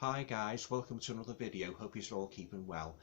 Hi guys, welcome to another video. Hope you're all keeping well.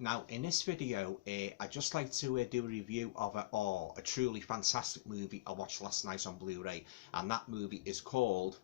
Now in this video I'd just like to do a review of a truly fantastic movie I watched last night on Blu-ray, and that movie is called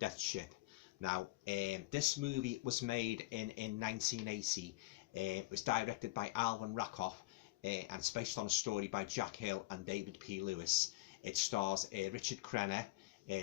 Death Ship. Now this movie was made in 1980. It was directed by Alvin Rakoff and it's based on a story by Jack Hill and David P. Lewis. It stars Richard Crenna,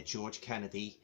George Kennedy,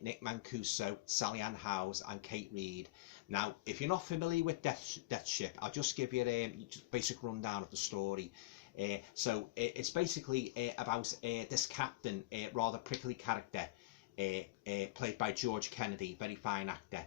Nick Mancuso, Sally Ann Howes and Kate Reid. Now if you're not familiar with Death Ship, I'll just give you a basic rundown of the story. So it's basically about this captain, rather prickly character, played by George Kennedy, very fine actor.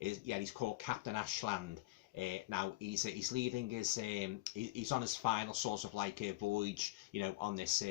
He's called Captain Ashland. Now he's leading his he's on his final sort of like voyage, on this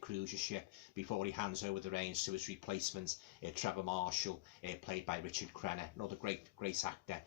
cruiser ship before he hands over the reins to his replacement, Trevor Marshall, played by Richard Crenna, another great actor.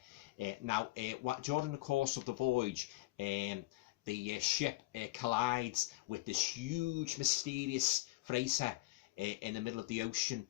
During the course of the voyage, the ship collides with this huge mysterious freighter in the middle of the ocean,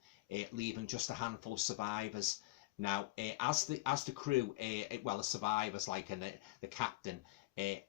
leaving just a handful of survivors. Now, as the crew, the survivors, like and the captain,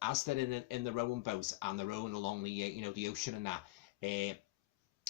as they're in the rowing boat and they're rowing along the the ocean and that,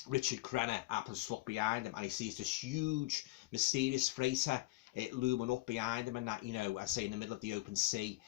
Richard Crenna happens to look behind him and he sees this huge mysterious freighter looming up behind him and that, I say in the middle of the open sea.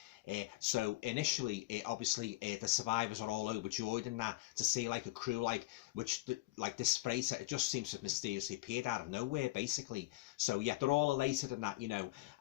So initially, obviously, the survivors are all overjoyed in that to see like a crew like this freighter. It just seems to have mysteriously appeared out of nowhere, basically. So yeah, they're all elated in that,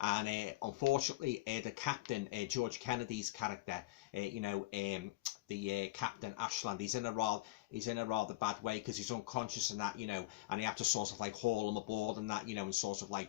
and unfortunately, the captain, George Kennedy's character, the Captain Ashland, he's in a rather bad way because he's unconscious and that, and you have to sort of like haul him aboard and that, and sort of like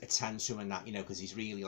attend to him and that, because he's really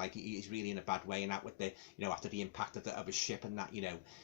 in a bad way and that with the, after the impact of his ship and that,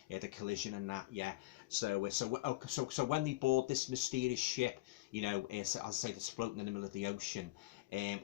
the collision and that, yeah. So when they board this mysterious ship, as I say, that's floating in the middle of the ocean,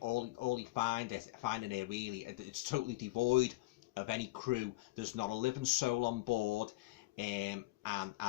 all you finding here really, it's totally devoid of any crew. There's not a living soul on board. And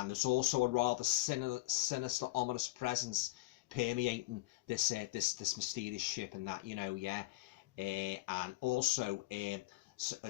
there's also a rather sinister, ominous presence permeating this mysterious ship and that, and also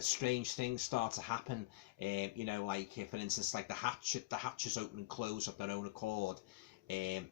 strange things start to happen, like for instance, like the hatches open and close of their own accord,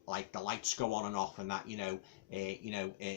like the lights go on and off and that,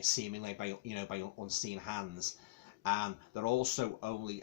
seemingly by unseen hands. And they're also only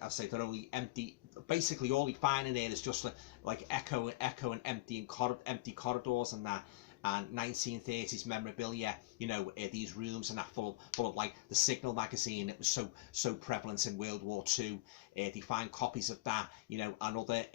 empty. Basically, all you find in there is just like echo and empty corridors and that, and 1930s memorabilia. These rooms and that full of like the Signal magazine. It was so prevalent in World War II. They find copies of that, and other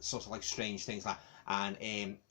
sort of like strange things like. And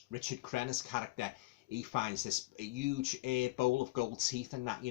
Richard Crenna's character, he finds this huge bowl of gold teeth and that,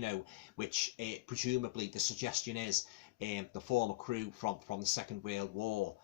which presumably the suggestion is the former crew from the Second World War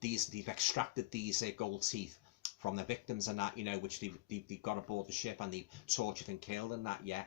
they've extracted these gold teeth from the victims and that, which they've got aboard the ship and they've tortured and killed and that, a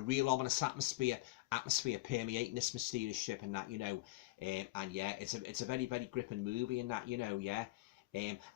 real ominous atmosphere permeating this mysterious ship and that, and yeah, it's a very, very gripping movie and that,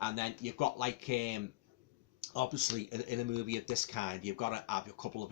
and then you've got like obviously in a movie of this kind you've got to have a couple of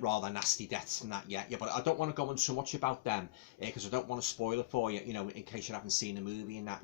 rather nasty deaths and that, but I don't want to go on too much about them because I don't want to spoil it for you, in case you haven't seen the movie and that,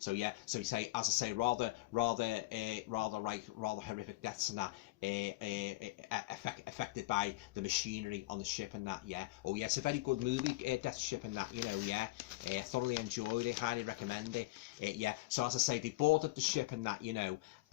so you say, as I say, rather horrific deaths and that, affected by the machinery on the ship and that, it's a very good movie, Death Ship and that, thoroughly enjoyed it, highly recommend it, so as I say, they boarded the ship and that,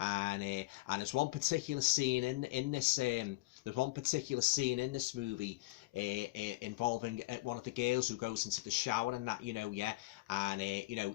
and there's one particular scene in this movie involving one of the girls who goes into the shower and that, and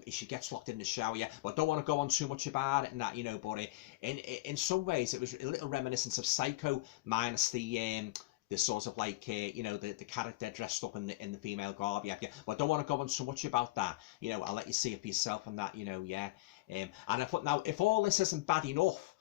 she gets locked in the shower, but I don't want to go on too much about it and that, but in some ways it was a little reminiscent of Psycho, minus the sort of like the character dressed up in the female garb, but I don't want to go on so much about that, I'll let you see it for yourself and that, and I thought, now if all this isn't bad enough,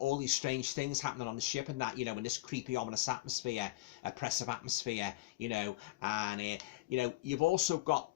all these strange things happening on the ship and that, in this creepy, ominous atmosphere, oppressive atmosphere, and you've also got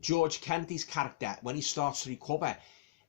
George Kennedy's character. When he starts to recover,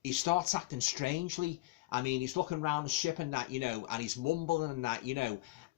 he starts acting strangely. I mean, he's looking around the ship and that, and he's mumbling and that,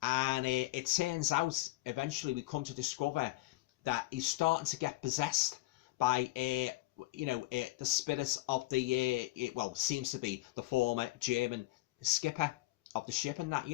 And it turns out, eventually we come to discover that he's starting to get possessed by the spirits of the well, seems to be the former German skipper of the ship and that,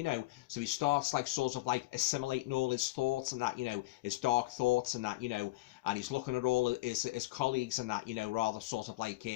so he starts like sort of like assimilating all his thoughts and that, his dark thoughts and that, and he's looking at all his colleagues and that, rather sort of like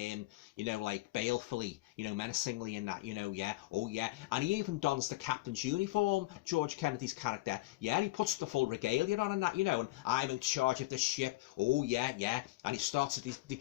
like balefully, menacingly and that, yeah, oh yeah. And he even dons the captain's uniform, George Kennedy's character, yeah, and he puts the full regalia on and that, and I'm in charge of the ship, oh yeah, yeah. And he starts to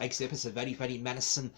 exhibits a very, very menacing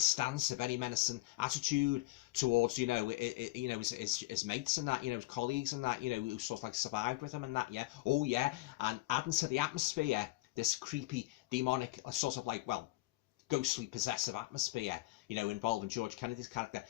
stance, a very menacing attitude towards his mates and that, his colleagues and that, who sort of like survived with him and that, yeah, oh yeah. And adding to the atmosphere this creepy, demonic, sort of like, well, ghostly, possessive atmosphere, involving George Kennedy's character.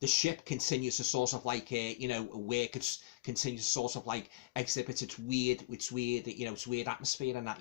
The ship continues to sort of like work, it continues to sort of like exhibit its weird atmosphere and that,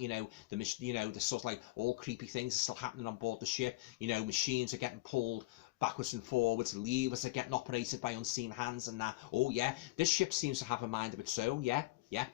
the sort of like all creepy things are still happening on board the ship, machines are getting pulled backwards and forwards, levers are getting operated by unseen hands and that, oh yeah. This ship seems to have a mind of its own, yeah, yeah.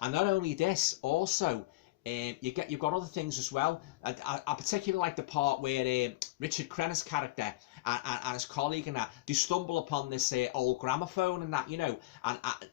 And not only this, also you've got other things as well. I particularly like the part where Richard Crenna's character and his colleague and that, they stumble upon this old gramophone and that,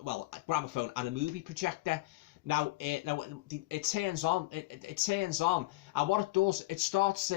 well, a gramophone and a movie projector. Now it turns on, it turns on, and what it does, it starts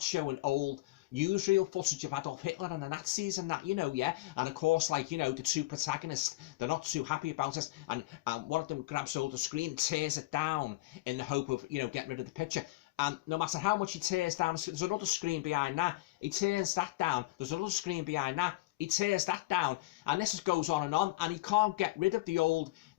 showing old newsreel footage of Adolf Hitler and the Nazis and that, yeah. And of course, like, the two protagonists, they're not too happy about it, and one of them grabs hold of the screen, tears it down in the hope of, getting rid of the picture. And no matter how much he tears down, there's another screen behind that, he tears that down, there's another screen behind that, he tears that down, and this goes on, and he can't get rid of the old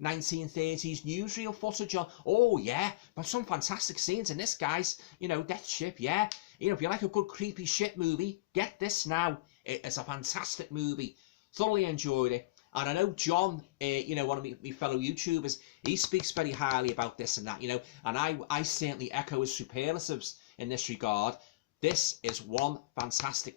1930s newsreel footage. Oh yeah, but some fantastic scenes in this, guys. Death Ship, yeah. If you like a good creepy ship movie, get this now. It's a fantastic movie. Thoroughly enjoyed it. And I know John, one of my fellow YouTubers, he speaks very highly about this and that, and I certainly echo his superlatives in this regard. This is one fantastic,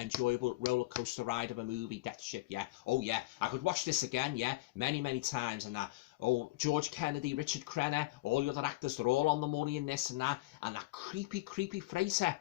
enjoyable roller coaster ride of a movie, Death Ship, yeah. Oh yeah, I could watch this again, yeah, many, many times and that. Oh, George Kennedy, Richard Crenna, all the other actors, they're all on the money in this and that creepy, creepy freighter.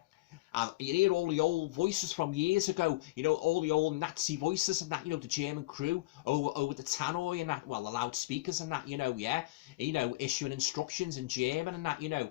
And you hear all the old voices from years ago, all the old Nazi voices and that, the German crew over the tannoy and that, well, the loudspeakers and that, yeah, issuing instructions in German and that, and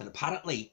apparently,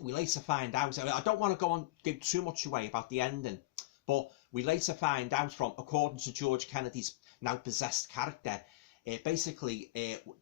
we later find out, I don't want to go on give too much away about the ending, but we later find out from, according to George Kennedy's now possessed character, basically,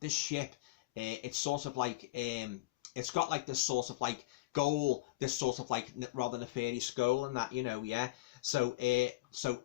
this ship, it's sort of like, it's got like this sort of like goal, this sort of like rather nefarious goal and that, yeah. So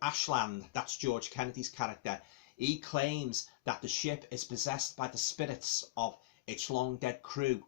Ashland, that's George Kennedy's character, he claims that the ship is possessed by the spirits of its long dead crew,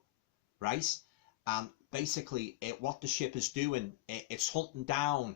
right? And basically what the ship is doing, it's hunting down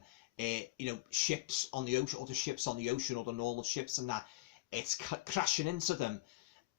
ships on the ocean, other ships on the ocean, other normal ships and that. It's crashing into them,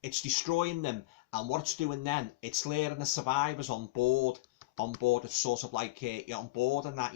it's destroying them, and what it's doing then, it's layering the survivors on board. It's sort of like on board and that,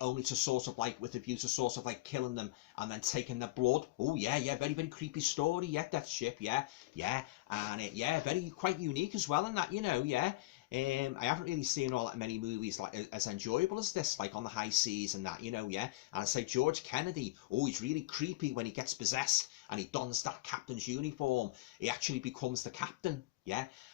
only to sort of like with a view to sort of like killing them and then taking their blood. Oh yeah, yeah, very, very creepy story, yeah, Death Ship, yeah, yeah. And yeah, very quite unique as well in that, yeah. I haven't really seen all that many movies like as enjoyable as this, like on the high seas and that, yeah. And I say George Kennedy, oh, he's really creepy when he gets possessed and he dons that captain's uniform. He actually becomes the captain, yeah.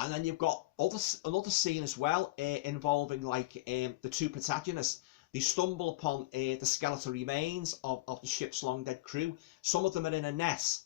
And then you've got another scene as well involving like the two protagonists. They stumble upon the skeletal remains of the ship's long dead crew. Some of them are in a nest,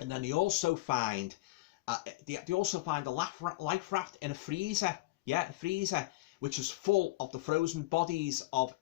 and then they also find a life raft in a freezer. Yeah, a freezer which is full of the frozen bodies of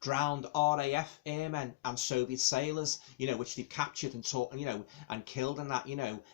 drowned RAF airmen and Soviet sailors, which they've captured and taught, and killed and that,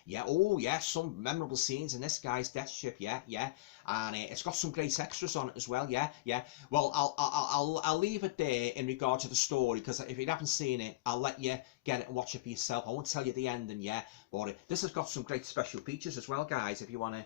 yeah. Oh yeah, some memorable scenes in this guy's Death Ship, yeah, yeah. And it's got some great extras on it as well, yeah, yeah. Well, I'll leave it there in regard to the story, because if you haven't seen it, I'll let you get it and watch it for yourself. I won't tell you the ending, yeah. But this has got some great special features as well, guys, if you want to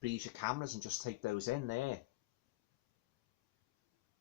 breeze your cameras and just take those in there.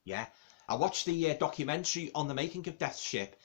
Yeah, I watched the documentary on the making of Death Ship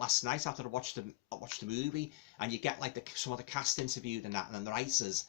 last night after I watched the movie, and you get like some of the cast interviewed and that, and then the writers,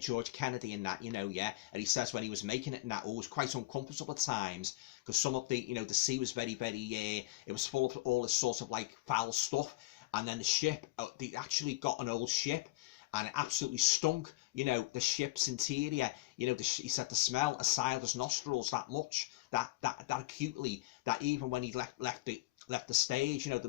George Kennedy and that, yeah, and he says when he was making it and that, it was quite uncomfortable at times because some of the, the sea was very, very, it was full of all this sort of like foul stuff, and then the ship, they actually got an old ship, and it absolutely stunk, the ship's interior, he said the smell assailed his nostrils that much, that acutely, that even when he left the stage, the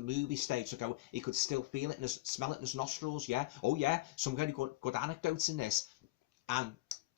movie stage to go, he could still feel it and smell it in his nostrils. Yeah, oh yeah, some very good anecdotes in this. And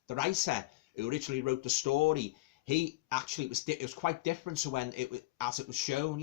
the writer who originally wrote the story, he actually it was quite different to when as it was shown,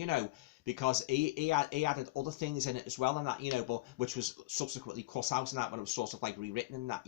because he added other things in it as well, and that, but which was subsequently cut out and that when it was sort of like rewritten and that.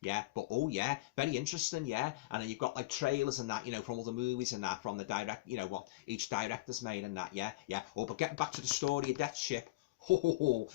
Yeah, but oh yeah, very interesting. Yeah, and then you've got like trailers and that, from other movies and that, from the direct, what each director's made and that. Yeah. Oh, but getting back to the story of Death Ship,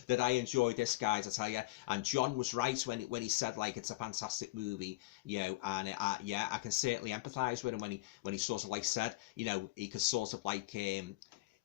that I enjoyed this, guys, I tell you. And John was right when he said like it's a fantastic movie, and yeah, I can certainly empathise with him when he sort of like said, he could sort of like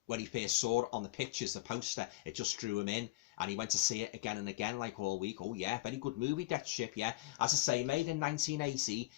when he first saw it on the pictures, the poster, it just drew him in, and he went to see it again and again, like all week. Oh yeah, very good movie, Death Ship. Yeah, as I say, made in 1980,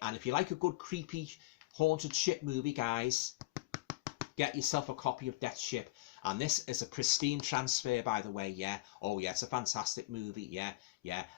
and if you like a good creepy haunted ship movie, guys, get yourself a copy of Death Ship. And this is a pristine transfer, by the way. Yeah, oh yeah, it's a fantastic movie. Yeah.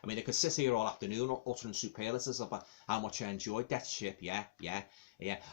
I mean, I could sit here all afternoon uttering superlatives about how much I enjoyed Death Ship. Yeah.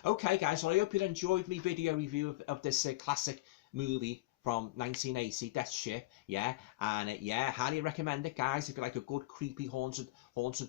Okay, guys, well, I hope you enjoyed my video review of this classic movie from 1980, Death Ship. Yeah, and yeah, highly recommend it, guys. If you like a good creepy haunted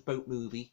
boat movie,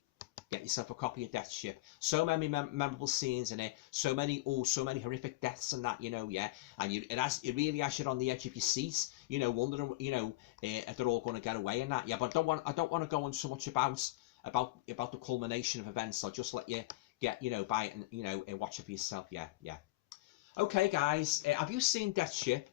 get yourself a copy of Death Ship. So many memorable scenes in it. So many horrific deaths and that, yeah. And it really has you on the edge of your seat, wondering, if they're all going to get away and that. Yeah, but I don't want to go on so much about the culmination of events. I'll just let you get, buy it and watch it for yourself. Yeah. Okay, guys, have you seen Death Ship?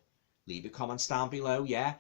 Leave your comments down below. Yeah,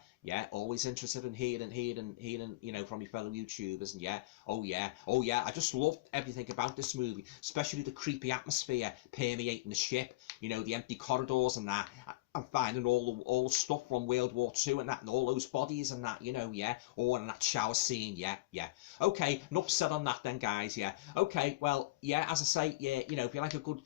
always interested in hearing, from your fellow YouTubers. And yeah, oh yeah, I just love everything about this movie, especially the creepy atmosphere permeating the ship, the empty corridors and that, and finding all the stuff from World War II and that, and all those bodies and that, yeah, and that shower scene. Yeah. Okay, enough said on that then, guys. Yeah, okay, well, yeah, as I say, yeah, if you like a good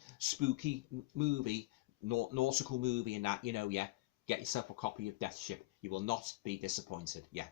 spooky movie, nautical movie and that, yeah, get yourself a copy of Death Ship. You will not be disappointed. Yeah.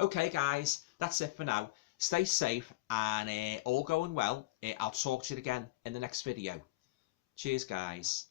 Okay, guys, that's it for now. Stay safe and all going well. I'll talk to you again in the next video. Cheers, guys.